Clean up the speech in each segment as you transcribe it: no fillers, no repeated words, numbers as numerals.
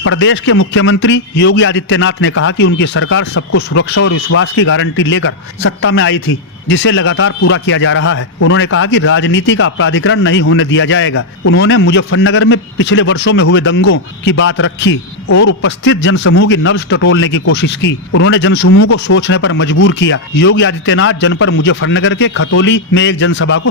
प्रदेश के मुख्यमंत्री योगी आदित्यनाथ ने कहा कि उनकी सरकार सबको सुरक्षा और विश्वास की गारंटी लेकर सत्ता में आई थी, जिसे लगातार पूरा किया जा रहा है। उन्होंने कहा कि राजनीति का अपराधीकरण नहीं होने दिया जाएगा। उन्होंने मुजफ्फरनगर में पिछले वर्षों में हुए दंगों की बात रखी और उपस्थित जनसमूह की नब्ज टटोलने की कोशिश की। उन्होंने जनसमूह को सोचने पर मजबूर किया। योगी आदित्यनाथ जनपद मुजफ्फरनगर के खतौली में एक जनसभा को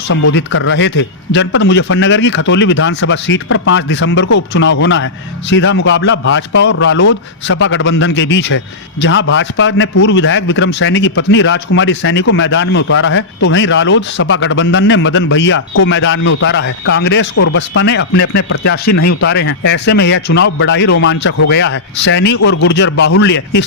संबोधित कर रहे थे। जनपद मुजफ्फरनगर की खतौली विधानसभा सीट पर 5 दिसंबर को उपचुनाव होना है। सीधा मुकाबला भाजपा और रालोद सपा गठबंधन के बीच है। जहां भाजपा ने पूर्व विधायक विक्रम सैनी की पत्नी राजकुमारी सैनी को मैदान में उतारा है, तो वहीं रालोद सपा गठबंधन ने मदन भैया को मैदान में उतारा है। कांग्रेस और बसपा ने अपने अपने प्रत्याशी नहीं उतारे हैं। ऐसे में यह चुनाव बड़ा ही रोमांचक हो गया है। सैनी और गुर्जर बाहुल्य इस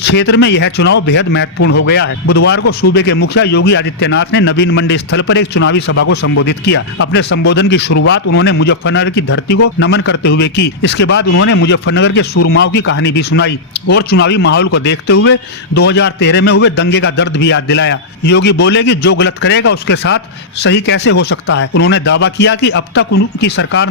क्षेत्र में यह चुनाव बेहद महत्वपूर्ण हो गया है। बुधवार को सूबे के मुखिया योगी आदित्यनाथ ने नवीन मंडी स्थल पर एक चुनावी सभा को संबोधित किया। अपने संबोधन की शुरुआत उन्होंने मुजफ्फरनगर की धरती को नमन करते हुए की। इसके बाद उन्होंने मुजफ्फरनगर के सूरमाओं की कहानी भी सुनाई और चुनावी माहौल को देखते हुए 2013 में हुए दंगे का दर्द भी याद दिलाया। योगी बोले कि जो गलत करेगा उसके साथ सही कैसे हो सकता है। उन्होंने दावा किया कि अब तक उनकी सरकार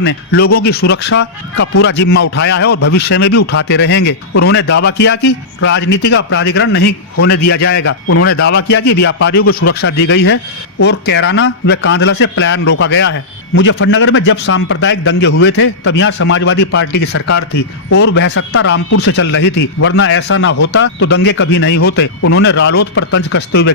ने लोगों की सुरक्षा का पूरा जिम्मा उठाया है और भविष्य में भी उठाते रहेंगे। उन्होंने दावा किया कि राजनीति का अपराधीकरण नहीं होने दिया जाएगा। उन्होंने दावा किया कि व्यापारियों को सुरक्षा दी गई है और कैराना व कांधला से पलायन रोका गया है। मुजफ्फरनगर में जब सांप्रदायिक दंगे हुए थे तब यहाँ समाजवादी पार्टी की सरकार थी और वह सत्ता रामपुर से चल रही थी, वरना ऐसा ना होता तो दंगे कभी नहीं होते। उन्होंने रालोद पर तंज कसते हुए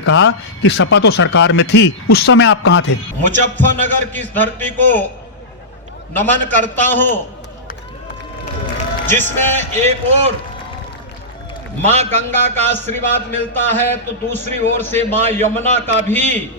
कहा कि सपा तो सरकार में थी, उस समय आप कहाँ थे। मुजफ्फरनगर की धरती को नमन करता हूँ, जिसमें एक ओर माँ गंगा का आशीर्वाद मिलता है तो दूसरी ओर से माँ यमुना का भी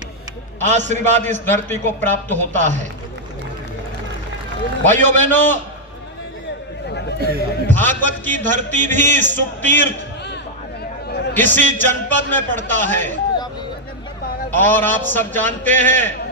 आशीर्वाद इस धरती को प्राप्त होता है। भाइयों बहनों, भागवत की धरती भी सुख तीर्थ इसी जनपद में पड़ता है और आप सब जानते हैं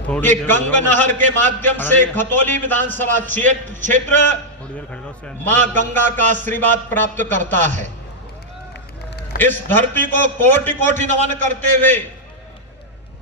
कि गंगा नहर के माध्यम से खतौली विधानसभा क्षेत्र मां गंगा का आशीर्वाद प्राप्त करता है। इस धरती को कोटि कोटि नमन करते हुए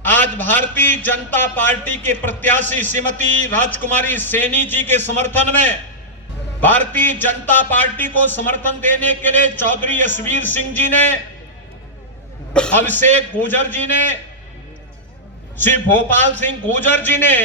आज भारतीय जनता पार्टी के प्रत्याशी श्रीमती राजकुमारी सैनी जी के समर्थन में भारतीय जनता पार्टी को समर्थन देने के लिए चौधरी यशवीर सिंह जी ने, अभिषेक गुर्जर जी ने, श्री भोपाल सिंह गुर्जर जी ने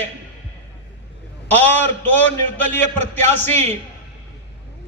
और 2 निर्दलीय प्रत्याशी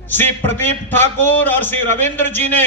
श्री प्रदीप ठाकुर और श्री रविंद्र जी ने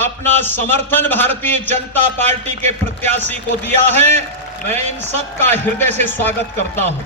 अपना समर्थन भारतीय जनता पार्टी के प्रत्याशी को दिया है। मैं इन सब का हृदय से स्वागत करता हूं।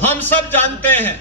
हम सब जानते हैं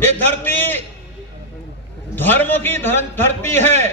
ये धरती धर्मों की धरती है,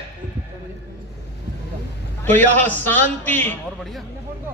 तो यह शांति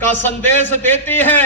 का संदेश देती है,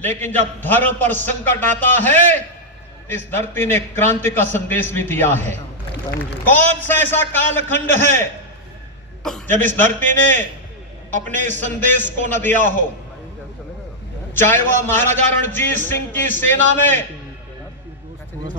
लेकिन जब धर्म पर संकट आता है इस धरती ने क्रांति का संदेश भी दिया है। कौन सा ऐसा कालखंड है जब इस धरती ने अपने संदेश को न दिया हो, चाहे वह महाराजा रणजीत सिंह की सेना में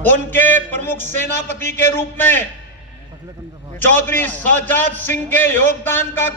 उनके प्रमुख सेनापति के रूप में चौधरी शहजाद सिंह के योगदान का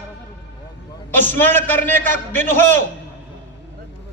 स्मरण करने का दिन हो,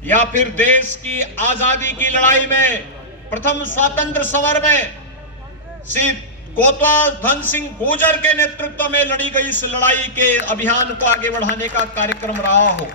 या फिर देश की आजादी की लड़ाई में प्रथम स्वतंत्र समर में श्री कोतवाल धन सिंह गुर्जर के नेतृत्व में लड़ी गई इस लड़ाई के अभियान को आगे बढ़ाने का कार्यक्रम रहा हो,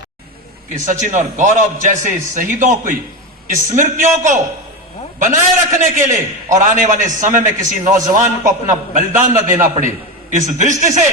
कि सचिन और गौरव जैसे शहीदों की स्मृतियों को बनाए रखने के लिए और आने वाले समय में किसी नौजवान को अपना बलिदान न देना पड़े, इस दृष्टि से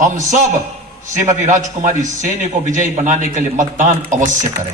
हम सब श्रीमती राजकुमारी सैनी को विजयी बनाने के लिए मतदान अवश्य करें।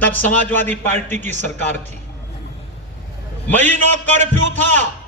तब समाजवादी पार्टी की सरकार थी, महीनों कर्फ्यू था,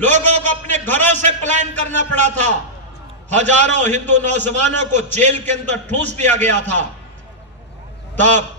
लोगों को अपने घरों से पलायन करना पड़ा था, हजारों हिंदू नौजवानों को जेल के अंदर ठूंस दिया गया था। तब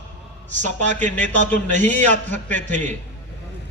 सपा के नेता तो नहीं आ सकते थे,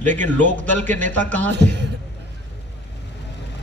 लेकिन लोकदल के नेता कहां थे?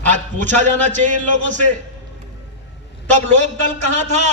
आज पूछा जाना चाहिए इन लोगों से, तब लोकदल कहां था?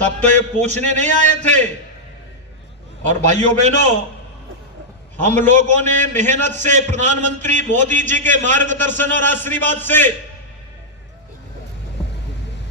तब तो ये पूछने नहीं आए थे। और भाइयों बहनों, हम लोगों ने मेहनत से प्रधानमंत्री मोदी जी के मार्गदर्शन और आशीर्वाद से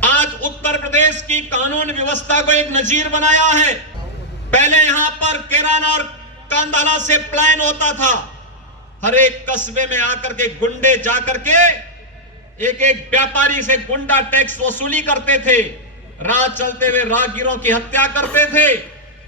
आज उत्तर प्रदेश की कानून व्यवस्था को एक नजीर बनाया है। पहले यहां पर कैराना और कांधाला से पलायन होता था, हर एक कस्बे में आकर के गुंडे जाकर के एक एक व्यापारी से गुंडा टैक्स वसूली करते थे, राह चलते हुए राहगीरों की हत्या करते थे।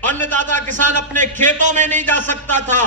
अन्नदाता किसान अपने खेतों में नहीं जा सकता था,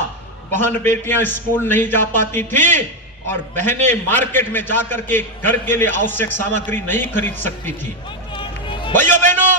बहन बेटियां स्कूल नहीं जा पाती थी और बहनें मार्केट में जाकर के घर के लिए आवश्यक सामग्री नहीं खरीद सकती थी। भाइयों बहनों,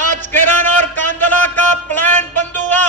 आज केराना और कांदला का प्लांट बंद हुआ।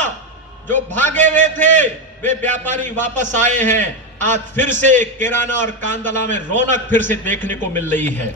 जो भागे हुए थे वे व्यापारी वापस आए हैं। आज फिर से केराना और कांदला में रौनक फिर से देखने को मिल रही है।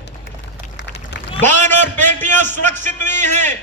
बहन और बेटियां सुरक्षित हुई हैं,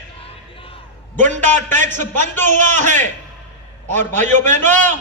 गुंडा टैक्स बंद हुआ है। और भाइयों बहनों,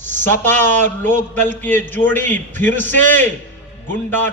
सपा और लोकदल की जोड़ी फिर से गुंडा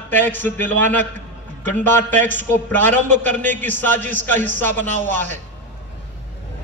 टैक्स को प्रारंभ करने की साजिश का हिस्सा बना हुआ है।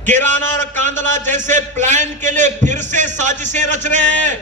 केराना और कांदला जैसे प्लान के लिए फिर से साजिशें रच रहे हैं।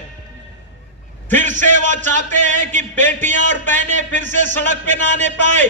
फिर से वह चाहते हैं कि बेटियां और बहनें फिर से सड़क पे ना आने पाए।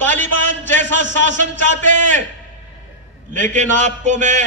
तालिबान जैसा शासन चाहते हैं। लेकिन आपको मैं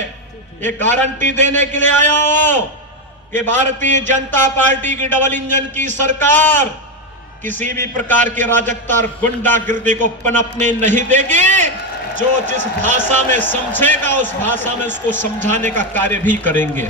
ये गारंटी देने के लिए आया हूं कि भारतीय जनता पार्टी की डबल इंजन की सरकार किसी भी प्रकार के अराजकता और गुंडागिर्दी को पनपने नहीं देगी। जो जिस भाषा में समझेगा उस भाषा में उसको समझाने का कार्य भी करेंगे।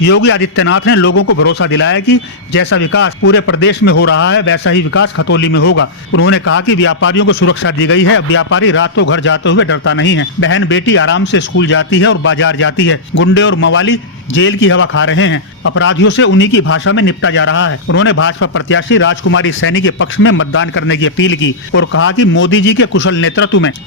योगी आदित्यनाथ ने लोगों को भरोसा दिलाया कि जैसा विकास पूरे प्रदेश में हो रहा है वैसा ही विकास खतौली में होगा। उन्होंने कहा कि व्यापारियों को सुरक्षा दी गई है। अब व्यापारी रात को घर जाते हुए डरता नहीं है। बहन बेटी आराम से स्कूल जाती है और बाजार जाती है। गुंडे और मवाली जेल की हवा खा रहे हैं। अपराधियों से उन्हीं की भाषा में निपटा जा रहा है। उन्होंने भाजपा प्रत्याशी राजकुमारी सैनी के पक्ष में मतदान करने की अपील की और कहा कि मोदी जी के कुशल नेतृत्व में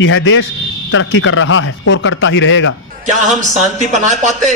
यह देश तरक्की कर रहा है और करता ही रहेगा। क्या हम शांति बना पाते,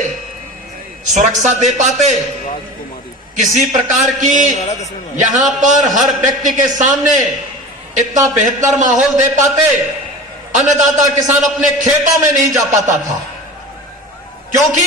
सुरक्षा दे पाते, किसी प्रकार की यहां पर हर व्यक्ति के सामने इतना बेहतर माहौल दे पाते? अन्नदाता किसान अपने खेतों में नहीं जा पाता था, क्योंकि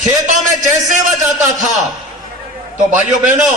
खेतों में जैसे वह जाता था तो भाइयों बहनों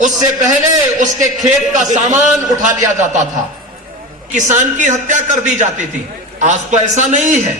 उससे पहले उसके खेत का सामान उठा लिया जाता था, किसान की हत्या कर दी जाती थी। आज तो ऐसा नहीं है।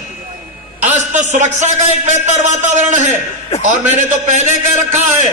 आज तो सुरक्षा का एक बेहतर वातावरण है। और मैंने तो पहले कह रखा है,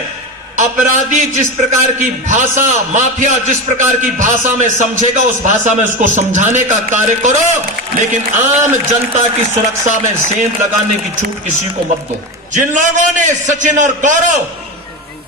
अपराधी जिस प्रकार की भाषा, माफिया जिस प्रकार की भाषा में समझेगा उस भाषा में उसको समझाने का कार्य करो, लेकिन आम जनता की सुरक्षा में सेंध लगाने की छूट किसी को मत दो। जिन लोगों ने सचिन और गौरव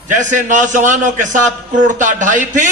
जैसे नौजवानों के साथ क्रूरता ढाई थी,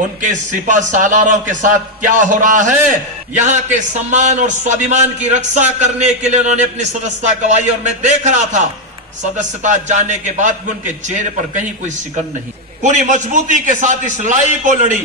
उनके सिपा सालारों के साथ क्या हो रहा है? यहां के सम्मान और स्वाभिमान की रक्षा करने के लिए उन्होंने अपनी सदस्यता गंवाई। और मैं देख रहा था सदस्यता जाने के बाद भी उनके चेहरे पर कहीं कोई शिकन नहीं। पूरी मजबूती के साथ इस लड़ाई को लड़ी,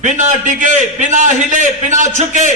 बिना डिगे, बिना हिले, बिना झुके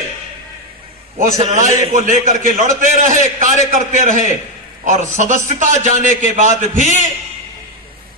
उस लड़ाई को लेकर के लड़ते रहे, कार्य करते रहे। और सदस्यता जाने के बाद भी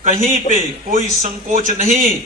कहीं पे कोई संकोच नहीं।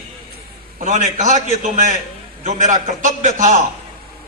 उन्होंने कहा कि तो मैं जो मेरा कर्तव्य था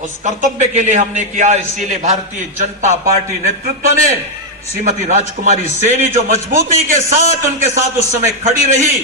उस कर्तव्य के लिए हमने किया। इसीलिए भारतीय जनता पार्टी नेतृत्व ने श्रीमती राजकुमारी सैनी जो मजबूती के साथ उनके साथ उस समय खड़ी रही,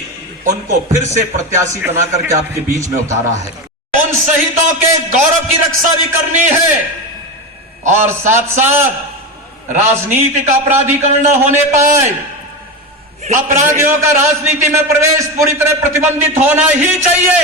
उनको फिर से प्रत्याशी बना करके आपके बीच में उतारा है। उन शहीदों के गौरव की रक्षा भी करनी है और साथ साथ राजनीति का अपराधीकरण न होने पाए। अपराधियों का राजनीति में प्रवेश पूरी तरह प्रतिबंधित होना ही चाहिए।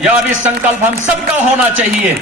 यह भी संकल्प हम सबका होना चाहिए।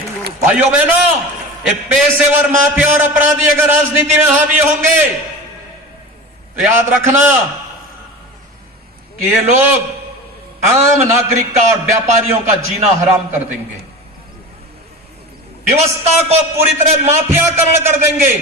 भाइयों बहनों, ये पेशेवर माफिया और अपराधी अगर राजनीति में हावी होंगे तो याद रखना कि ये लोग आम नागरिक का और व्यापारियों का जीना हराम कर देंगे, व्यवस्था को पूरी तरह माफियाकरण कर देंगे।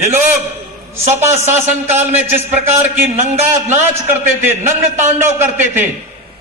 ये लोग सपा शासन काल में जिस प्रकार की नंगा नाच करते थे, नग्न तांडव करते थे,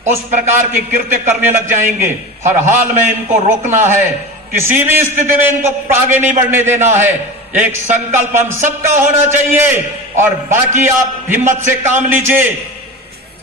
उस प्रकार के कृत्य करने लग जाएंगे। हर हाल में इनको रोकना है, किसी भी स्थिति में इनको आगे नहीं बढ़ने देना है। एक संकल्प हम सबका होना चाहिए और बाकी आप हिम्मत से काम लीजिए।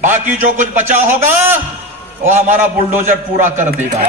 बाकी जो कुछ बचा होगा वो हमारा बुलडोजर पूरा कर देगा।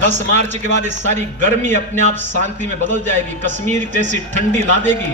10 मार्च के बाद इस सारी गर्मी अपने आप शांति में बदल जाएगी, कश्मीर जैसी ठंडी ला देगी।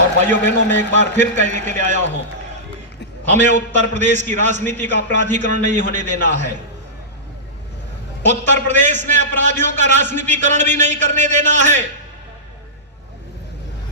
और भाइयों बहनों, मैं एक बार फिर कहने के लिए आया हूं, हमें उत्तर प्रदेश की राजनीति का अपराधीकरण नहीं होने देना है। उत्तर प्रदेश में अपराधियों का राजनीतिकरण भी नहीं करने देना है।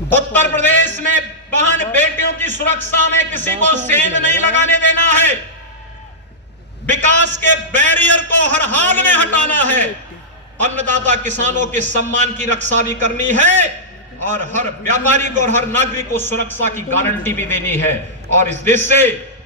उत्तर प्रदेश में बहन बेटियों की सुरक्षा में किसी को सेंध नहीं लगाने देना है। विकास के बैरियर को हर हाल में हटाना है। अन्नदाता किसानों के सम्मान की रक्षा भी करनी है और हर व्यापारी को और हर नागरिक को सुरक्षा की गारंटी भी देनी है। और इस देश से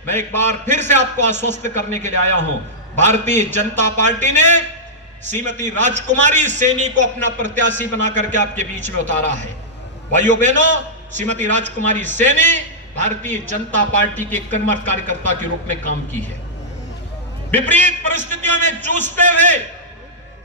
मैं एक बार फिर से आपको आश्वस्त करने के लिए आया हूं। भारतीय जनता पार्टी ने श्रीमती राजकुमारी सैनी को अपना प्रत्याशी बना करके आपके बीच में उतारा है। भाइयों बहनों, श्रीमती राजकुमारी सैनी भारतीय जनता पार्टी के कर्मठ कार्यकर्ता के रूप में काम की है। विपरीत परिस्थितियों में जूझते हुए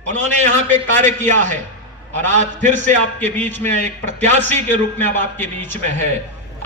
उन्होंने यहां पे कार्य किया है और आज फिर से आपके बीच में एक प्रत्याशी के रूप में अब आपके बीच में है।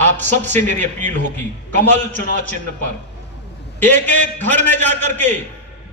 आप सबसे मेरी अपील होगी, कमल चुनाव चिन्ह पर एक एक घर में जाकर के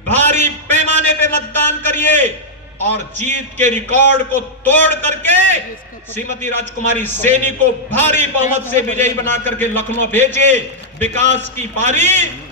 भारी पैमाने पे मतदान करिए और जीत के रिकॉर्ड को तोड़ करके श्रीमती राजकुमारी सैनी को भारी बहुमत से विजयी बना करके लखनऊ भेजे। विकास की पारी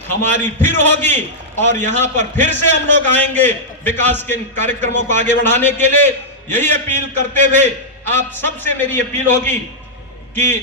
हमारी फिर होगी और यहां पर फिर से हम लोग आएंगे विकास के इन कार्यक्रमों को आगे बढ़ाने के लिए। यही अपील करते हुए आप सबसे मेरी अपील होगी कि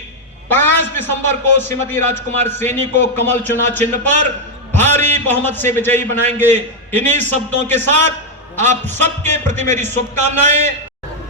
5 दिसंबर को श्रीमती राजकुमार सैनी को कमल चुनाव चिन्ह पर भारी बहुमत से विजयी बनाएंगे। इन्हीं शब्दों के साथ आप सबके प्रति मेरी शुभकामनाएं।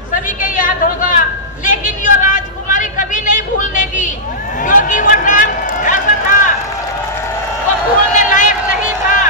सभी के याद होगा, लेकिन ये राजकुमारी कभी नहीं भूलने की, क्योंकि वो टाइम ऐसा था, वो भूलने लायक नहीं था।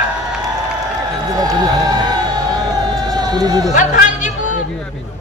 प्रधान जी को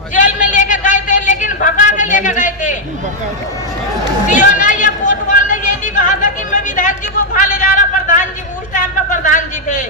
जेल में लेके गए थे, लेकिन भगा के लेके गए थे। सियोना या कोतवाल ने ये नहीं कहा था कि मैं विधायक जी को खा ले जा रहा। प्रधान जी उस टाइम पर प्रधान जी थे,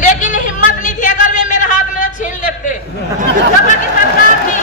लेकिन हिम्मत नहीं थी, अगर वे मेरे हाथ में छीन लेते। सभा की सरकार थी।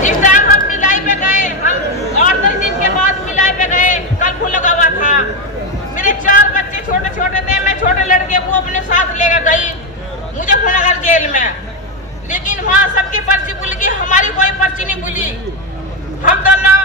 जिस टाइम हम मिलाई पे गए, हम 8-10 दिन के बाद मिलाई पे गए, कर्फ्यू लगा हुआ था। मेरे 4 बच्चे छोटे छोटे थे, मैं छोटे लड़के को अपने साथ लेकर गई मुजफ्फरनगर जेल में। लेकिन वहाँ सबकी पर्ची भूल गई, हमारी कोई पर्ची नहीं भूली। हम दोनों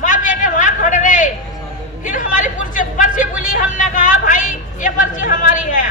माँ बेटे वहाँ खड़े रहे, फिर हमारी पर्ची भूली। हमने कहा भाई ये पर्ची हमारी है।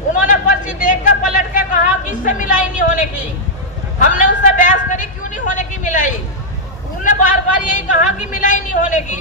उन्होंने पर्ची देखकर पलट के कहा कि इससे मिलाई नहीं होने की। हमने उससे बहस करी, क्यों नहीं होने की मिलाई। उन्होंने बार बार यही कहा कि मिलाई नहीं होने की।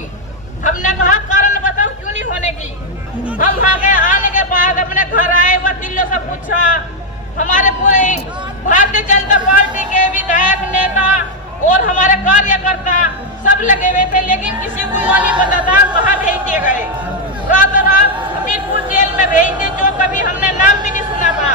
हमने कहा कारण बताओ क्यों नहीं होने की। हम आगे आने के बाद अपने घर आए, वकीलों से पूछा। हमारे पूरे भारतीय जनता पार्टी के विधायक, नेता और हमारे कार्यकर्ता सब लगे हुए थे, लेकिन किसी को नहीं पता था कहाँ भेज दिए गए। रातों रात हमीरपुर जेल में भेज दिए, जो कभी हमने नाम भी नहीं सुना था।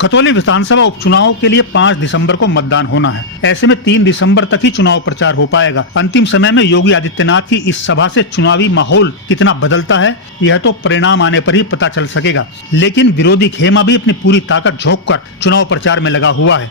खतौली विधानसभा उपचुनाव के लिए 5 दिसंबर को मतदान होना है। ऐसे में 3 दिसंबर तक ही चुनाव प्रचार हो पाएगा। अंतिम समय में योगी आदित्यनाथ की इस सभा से चुनावी माहौल कितना बदलता है, यह तो परिणाम आने पर ही पता चल सकेगा। लेकिन विरोधी खेमा भी अपनी पूरी ताकत झोंक कर चुनाव प्रचार में लगा हुआ है।